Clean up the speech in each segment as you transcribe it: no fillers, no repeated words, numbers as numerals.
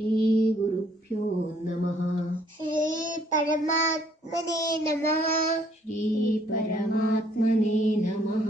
श्रीगुरुभ्यो नमः। श्रीपरमात्मने नमः। श्रीपरमात्मने नमः।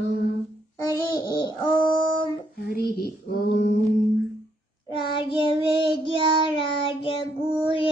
हरिः ओम्। हरिः ओम्। राजवेद्या राजगुह्य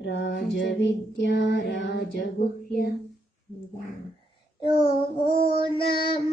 राजविद्या राजगुह्य योगो नाम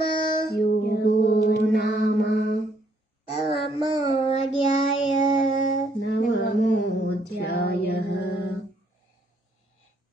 नवमोऽध्यायः।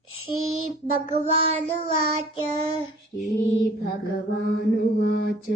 श्रीभगवानुवाच श्रीभगवानुवाच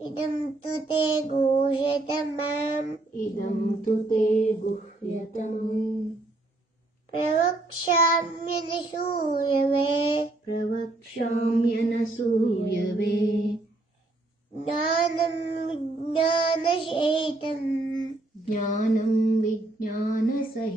इदं तु ते गुह्यतमम् इदं तु ते गुह्यतमम् प्रवक्ष्याम्यनसूयवे ज्ञानं विज्ञानसहितं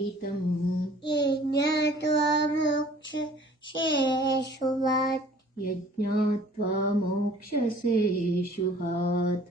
ये ज्ञात्वा मोक्षसे शुभात्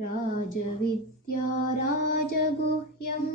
राजविद्या राजगुह्यं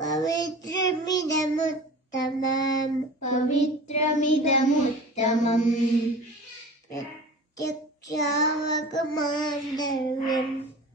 पवित्रमिदमुत्तमम्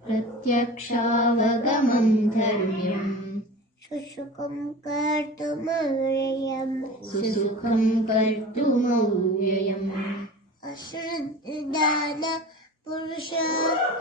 प्रत्यक्षावगमं धर्म्यम् सुसुखं कर्तुमव्ययम्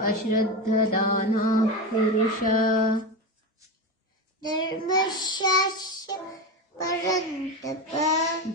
अश्रद्धदानः पुरुष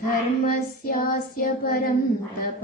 धर्मस्यास्य परन्तप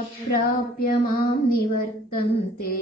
अप्राप्य मां निवर्तन्ते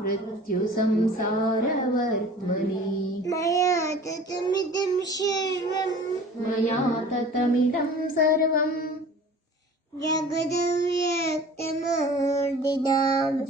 मृत्युसंसारवर्त्मनि मया ततमिदं सर्वं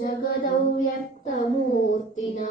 जगदव्यक्तमूर्तिना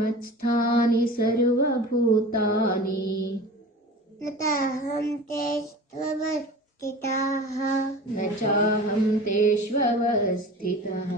मत्स्थानि सर्वभूतानि न चाहं तेष्वस्थितः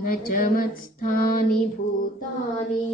न च मत्स्थानि भूतानि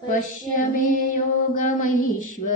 पश्य मे योगमैश्वरम्